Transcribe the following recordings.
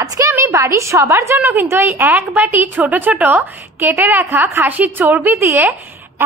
আজকে আমি বাড়ির সবার জন্য কিন্তু এই এক বাটি ছোট ছোট কেটে রাখা খাসির চর্বি দিয়ে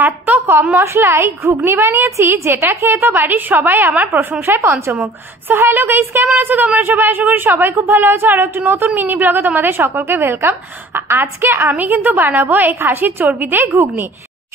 এত কম মশলায় ঘুগনি বানিয়েছি, যেটা খেয়ে তো বাড়ির সবাই আমার প্রশংসায় পঞ্চমুখ। সো হ্যালো গাইস, কেমন আছো তোমরা সবাই? আশা করি সবাই খুব ভালো আছো। আর একটু নতুন মিনি ব্লগে তোমাদের সকলকে ওয়েলকাম। আজকে আমি কিন্তু বানাবো এই খাসির চর্বি দিয়ে ঘুগনি।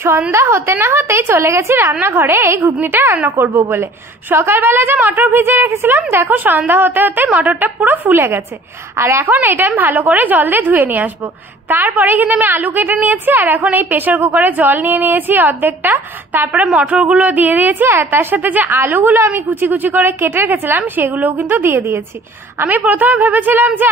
সন্ধ্যা হতে না হতেই চলে গেছি রান্নাঘরে এই ঘুগনিটা রান্না করব বলে। সকালবেলা যে মটর ভিজে রেখেছিলাম, দেখো সন্ধ্যা হতে হতে মটরটা পুরো ফুলে গেছে। আর এখন এটা আমি ভালো করে জল দিয়ে ধুয়ে নিয়ে আসবো। তারপরে কিন্তু আমি আলু কেটে নিয়েছি, আর এখন এই প্রেসার কুকারে জল নিয়ে নিয়েছি অর্ধেকটা। তারপরে মটরগুলো দিয়ে দিয়েছি, আর তার সাথে যে আলুগুলো আমি কুচি কুচি করে কেটে রেখেছিলাম সেগুলোও কিন্তু দিয়ে দিয়েছি। আমি প্রথমে ভেবেছিলাম যে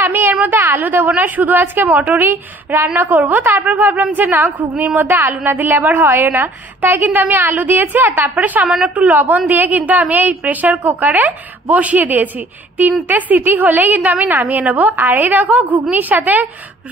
আমি এর মধ্যে আলু দেবো না, শুধু আজকে মটরই রান্না করব। তারপর ভাবলাম যে না, ঘুগনির মধ্যে আলু না দিলে আবার হয় না, তাই কিন্তু আমি আলু দিয়েছি। আর তারপরে সামান্য একটু লবণ দিয়ে কিন্তু আমি এই প্রেসার কুকারে বসিয়ে দিয়েছি। 3টে সিটি হলেই কিন্তু আমি নামিয়ে নেবো। আর এই দেখো ঘুগনির সাথে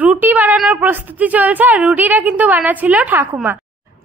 রুটি বানানোর প্রস্তুতি চলছে, আর রুটিটা কিন্তু বানাচ্ছিল ঠাকুমা।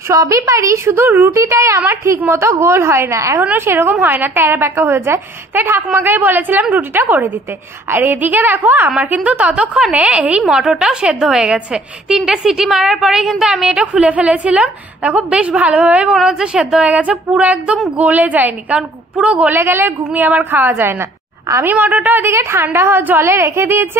সবই পারি, শুধু রুটিটাই আমার ঠিক মতো গোল হয় না, এখনো সেরকম হয় না, তেরা ব্যাকা হয়ে যায়। তাই ঠাকুমাকেই বলেছিলাম রুটিটা করে দিতে। আর এদিকে দেখো আমার কিন্তু ততক্ষণে এই মটরটাও সেদ্ধ হয়ে গেছে। 3টে সিটি মারার পরে কিন্তু আমি এটা খুলে ফেলেছিলাম। দেখো বেশ ভালোভাবে মনে হচ্ছে সেদ্ধ হয়ে গেছে, পুরো একদম গলে যায়নি, কারণ পুরো গলে গেলে ঘুগনি আবার খাওয়া যায় না। আমি মটরটা ওদিকে ঠান্ডা হওয়া জলে রেখে দিয়েছি,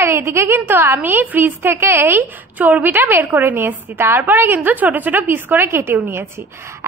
আর এদিকে কিন্তু আমি ফ্রিজ থেকে এই চর্বিটা বের করে নিয়ে এসেছি। তারপরে কিন্তু ছোট ছোট পিস করে কেটেও নিয়েছি।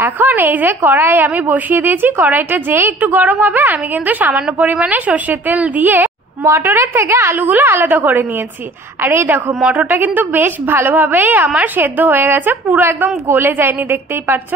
এখন এই যে কড়াই আমি বসিয়ে দিয়েছি, কড়াইটা যেই একটু গরম হবে আমি কিন্তু সামান্য পরিমাণে সর্ষের তেল দিয়ে মটরের থেকে আলুগুলো আলাদা করে নিয়েছি। আর এই দেখো মটরটা কিন্তু বেশ ভালোভাবেই আমার সেদ্ধ হয়ে গেছে, পুরো একদম গলে যায়নি, দেখতেই পাচ্ছ।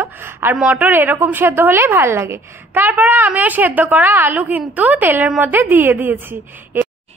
আর মটর এরকম সেদ্ধ হলেই ভাল লাগে। তারপরে আমিও সেদ্ধ করা আলু কিন্তু তেলের মধ্যে দিয়ে দিয়েছি।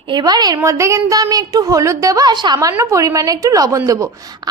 এবার এর মধ্যে কিন্তু আমি একটু হলুদ দেবো, আর সামান্য পরিমাণে একটু লবণ দেবো।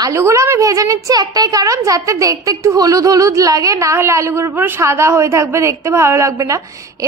আলুগুলো আমি ভেজে নিচ্ছি একটাই কারণ, যাতে দেখতে একটু হলুদ হলুদ লাগে, না হলে আলুগুলো পুরো সাদা হয়ে থাকবে, দেখতে ভালো লাগবে না।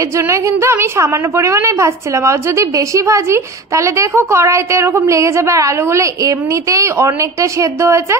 এর জন্যই কিন্তু আমি সামান্য পরিমাণে ভাজছিলাম। আর যদি বেশি ভাজি তাহলে দেখো কড়াইতে এরকম লেগে যাবে, আর আলুগুলো এমনিতেই অনেকটা সেদ্ধ হয়েছে,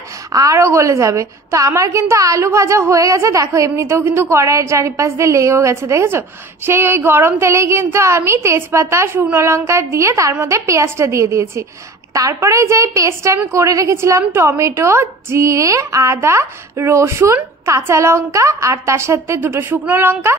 আরও গলে যাবে। তো আমার কিন্তু আলু ভাজা হয়ে গেছে, দেখো এমনিতেও কিন্তু কড়াইয়ের চারিপাশ দিয়ে লেগেও গেছে, দেখেছো? সেই ওই গরম তেলেই কিন্তু আমি তেজপাতা শুকনো লঙ্কা দিয়ে তার মধ্যে পেঁয়াজটা দিয়ে দিয়েছি। তারপরে যে পেস্টটা আমি করে রেখেছিলাম, টমেটো, জিরে, আদা, রসুন, কাঁচা লঙ্কা, আর তার সাথে 2টো শুকনো লঙ্কা,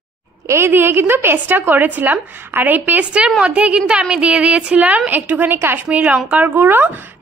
এই দিয়ে কিন্তু পেস্টটা করেছিলাম। আর এই পেস্টের মধ্যে কিন্তু আমি দিয়ে দিয়েছিলাম একটুখানি কাশ্মীরি লঙ্কার গুঁড়ো,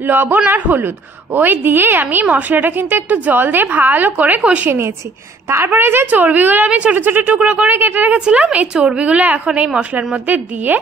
লবণ আর হলুদ। ওই দিয়ে আমি মশলাটা কিন্তু একটু জল দিয়ে ভালো করে কষিয়ে নিয়েছি। তারপরে যে চর্বিগুলো আমি ছোট ছোট টুকরো করে কেটে রেখেছিলাম, এই চর্বিগুলো এখন এই মশলার মধ্যে দিয়ে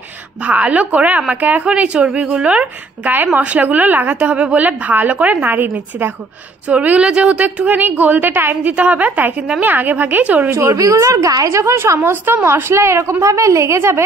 ভালো করে আমাকে এখন এই চর্বিগুলোর গায়ে মশলাগুলো লাগাতে হবে বলে ভালো করে নাড়িয়ে নিচ্ছি। দেখো চর্বিগুলো যেহেতু একটুখানি গলতে টাইম দিতে হবে, তাই কিন্তু আমি আগে ভাগেই চর্বিগুলোর গায়ে যখন সমস্ত মশলা এরকম ভাবে লেগে যাবে,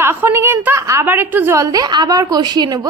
তখনই কিন্তু আবার একটু জল দিয়ে আবার কষিয়ে নেব।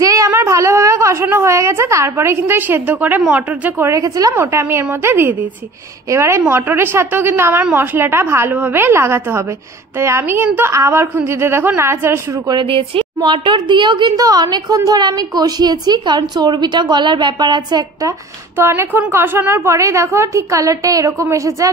যেই আমার ভালোভাবে কষানো হয়ে গেছে, তারপরে কিন্তু এই সেদ্ধ করে মটর যে করে রেখেছিলাম ওটা আমি এর মধ্যে দিয়ে দিয়েছি। এবার এই মটরের সাথেও কিন্তু আমার মশলাটা ভালোভাবে লাগাতে হবে, তাই আমি কিন্তু আবার খুন্তিতে দেখো নাড়াচাড়া শুরু করে দিয়েছি। মটর দিয়েও কিন্তু অনেকক্ষণ ধরে আমি কষিয়েছি, কারণ চর্বিটা গলার ব্যাপার আছে একটা। তো অনেকক্ষণ কষানোর পরেই দেখো ঠিক কালারটা এরকম এসেছে।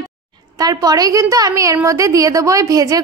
তারপরেই কিন্তু আমি এর মধ্যে দিয়ে দেবো এই ভেজে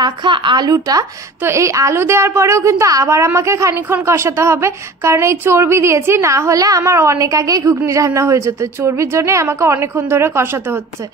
রাখা আলুটা। তো এই আলু দেওয়ার পরেও কিন্তু আবার আমাকে খানিকক্ষণ কষাতে হবে, কারণ এই চর্বি দিয়েছি, না হলে আমার অনেক আগেই ঘুগনি রান্না হয়ে যেত। চর্বির জন্যই আমাকে অনেকক্ষণ ধরে কষাতে হচ্ছে।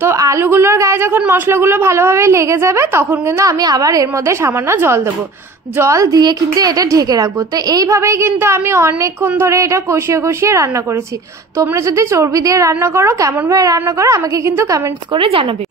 তো আলুগুলোর গায়ে যখন মশলাগুলো ভালোভাবে লেগে যাবে, তখন কিন্তু আমি আবার এর মধ্যে সামান্য জল দেবো। জল দিয়ে কিন্তু এটা ঢেকে রাখবো। তো এইভাবেই কিন্তু আমি অনেকক্ষণ ধরে এটা কষিয়ে কষিয়ে রান্না করেছি। তোমরা যদি চর্বি দিয়ে রান্না করো, কেমনভাবে রান্না করো আমাকে কিন্তু কমেন্টস করে জানাবে।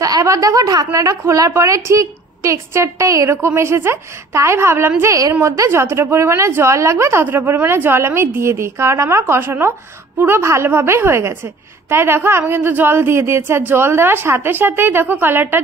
তো এবার দেখো ঢাকনাটা খোলার পরে ঠিক টেক্সচারটা এরকম এসেছে। তাই ভাবলাম যে এর মধ্যে যতটা পরিমাণে জল লাগবে ততটা পরিমাণে জল আমি দিয়ে দিই, কারণ আমার কষানো পুরো ভালোভাবেই হয়ে গেছে। তাই দেখো আমি কিন্তু জল দিয়ে দিয়েছি, আর জল দেওয়ার সাথে সাথেই দেখো কালারটা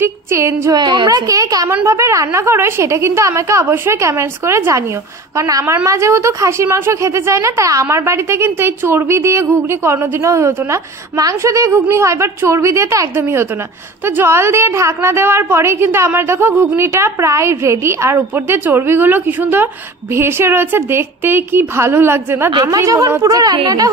ঠিক চেঞ্জ হয়ে গেছে। তোমরা কে কেমন ভাবে রান্না করো সেটা কিন্তু আমাকে অবশ্যই কমেন্টস করে জানিও, কারণ আমার মা যেহেতু খাসির মাংস খেতে চায় না, তাই আমার বাড়িতে কিন্তু এই চর্বি দিয়ে ঘুগনি কোনোদিনও হতো না। মাংস দিয়ে ঘুগনি হয়, বাট চর্বি দিয়ে তো একদমই হতো না। তো জল দিয়ে ঢাকনা দেওয়ার পরেই কিন্তু আমার দেখো ঘুগনিটা প্রায় রেডি। আর উপর দিয়ে চর্বিগুলো কি সুন্দর ভেসে রয়েছে, দেখতেই কি ভালো লাগছে না। আমার যখন পুরো রান্নাটা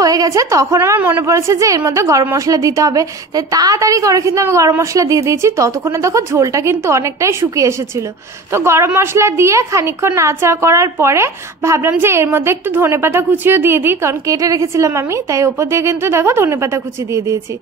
হয়ে গেছে, তখন আমার মনে পড়েছে যে এর মধ্যে গরম মশলা দিতে হবে, তাই তাড়াতাড়ি করে কিন্তু আমি গরম মশলা দিয়ে দিয়েছি। ততক্ষণ ততক্ষণে দেখো ঝোলটা কিন্তু অনেকটাই শুকিয়ে এসেছিল। তো গরম মশলা দিয়ে খানিকক্ষণ নাড়াচাড়া করার পরে ভাবলাম যে এর মধ্যে একটু ধনেপাতা কুচিও দিয়ে দিই, কারণ কেটে রেখেছিলাম আমি, তাই ওপর দিয়ে কিন্তু দেখো ধনেপাতা কুচি দিয়ে দিয়েছি।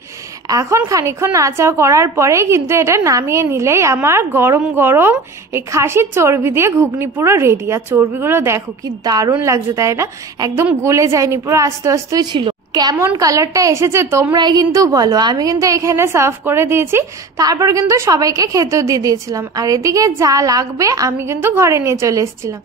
এখন খানিকক্ষণ নাড়াচাড়া করার পরেই কিন্তু এটা নামিয়ে নিলেই আমার গরম গরম এই খাসির চর্বি দিয়ে ঘুগনি পুরো রেডি। আর চর্বিগুলো দেখো কি দারুণ লাগছে, তাই না? একদম গলে যায়নি, পুরো আস্তে আস্তেই ছিল। কেমন কালারটা এসেছে তোমরাই কিন্তু বলো। আমি কিন্তু এখানে সার্ভ করে দিয়েছি, তারপর কিন্তু সবাইকে খেতেও দিয়ে দিয়েছিলাম। আর এদিকে যা লাগবে আমি কিন্তু ঘরে নিয়ে চলে এসেছিলাম।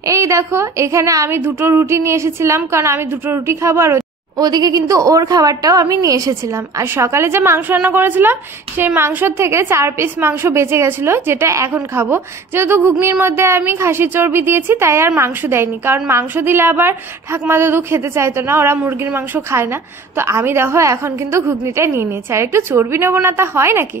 এই দেখো এখানে আমি 2টো রুটি নিয়ে এসেছিলাম, কারণ আমি 2টো রুটি খাবো, আর ওদিকে কিন্তু ওর খাবারটাও আমি নিয়ে এসেছিলাম। আর সকালে যে মাংস রান্না করেছিলাম সেই মাংসর থেকে 4 পিস মাংস বেঁচে গেছিলো, যেটা এখন খাবো। যেহেতু ঘুগনির মধ্যে আমি খাসির চর্বি দিয়েছি তাই আর মাংস দেয়নি, কারণ মাংস দিলে আবার ঠাকুমা দাদু খেতে চাইতো না, ওরা মুরগির মাংস খায় না। তো আমি দেখো এখন কিন্তু ঘুগনিটা নিয়ে নিয়েছি। আর একটু চর্বি নেবো না তা হয় নাকি?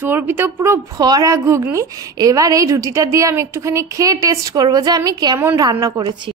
চর্বি তো পুরো ভরা ঘুগনি। এবার এই রুটিটা দিয়ে আমি একটুখানি খেয়ে টেস্ট করবো যে আমি কেমন রান্না করেছি।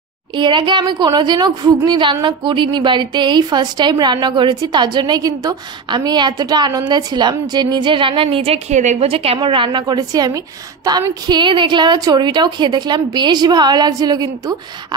এর আগে আমি কোনোদিনও ঘুগনি রান্না করিনি বাড়িতে, এই ফার্স্ট টাইম রান্না করেছি। তার জন্যই কিন্তু আমি এতটা আনন্দে ছিলাম যে নিজের রান্না নিজে খেয়ে দেখবো যে কেমন রান্না করেছি আমি। তো আমি খেয়ে দেখলাম, আর চর্বিটাও খেয়ে দেখলাম, বেশ ভালো লাগছিল কিন্তু।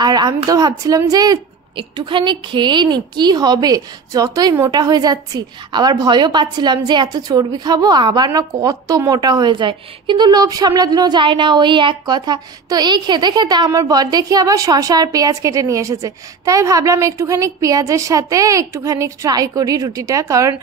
আর আমি তো ভাবছিলাম যে একটুখানি খেয়েই নি, কি হবে, যতই মোটা হয়ে যাচ্ছি। আবার ভয়ও পাচ্ছিলাম যে এত চর্বি খাবো আবার না কত মোটা হয়ে যায়, কিন্তু লোভ সামলানো যায় না, ওই এক কথা। তো এই খেতে খেতে আমার বর দেখি আবার শসা আর পেঁয়াজ কেটে নিয়ে এসেছে, তাই ভাবলাম একটুখানি পেঁয়াজের সাথে একটুখানি ট্রাই করি রুটিটা, কারণ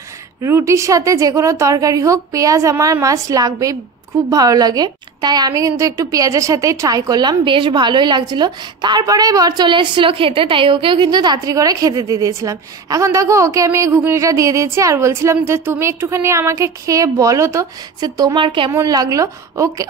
রুটির সাথে যে কোনো তরকারি হোক পেঁয়াজ আমার মাস্ট লাগবেই, খুব ভালো লাগে। তাই আমি কিন্তু একটু পেঁয়াজের সাথে ট্রাই করলাম, বেশ ভালোই লাগছিল। তারপরে বর চলে এসেছিল খেতে, তাই ওকেও কিন্তু তাড়াতাড়ি করে খেতে দিয়ে দিয়েছিলাম। এখন দেখো ওকে আমি এই ঘুগনিটা দিয়ে দিয়েছি, আর বলছিলাম যে তুমি একটুখানি আমাকে খেয়ে বলো তো যে তোমার কেমন লাগলো।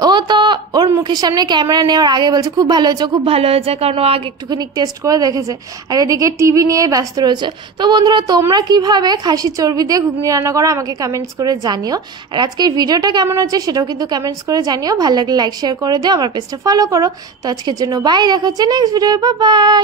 ও তো ওর মুখের সামনে ক্যামেরা নেওয়ার আগে বলছে খুব ভালো হয়েছে, খুব ভালো হয়েছে, কারণ ও আগে একটুখানি টেস্ট করে দেখেছে। আর এদিকে টিভি নিয়ে ব্যস্ত রয়েছে। তো বন্ধুরা, তোমরা কিভাবে খাসির চর্বি দিয়ে ঘুগনি রান্না করো আমাকে কমেন্টস করে জানিও। আর আজকের ভিডিওটা কেমন হচ্ছে সেটাও কিন্তু কমেন্টস করে জানিও। ভালো লাগলে লাইক শেয়ার করে দিও, আমার পেজটা ফলো করো। তো আজকের জন্য বাই, দেখা হচ্ছে নেক্সট ভিডিও, বাই বাই।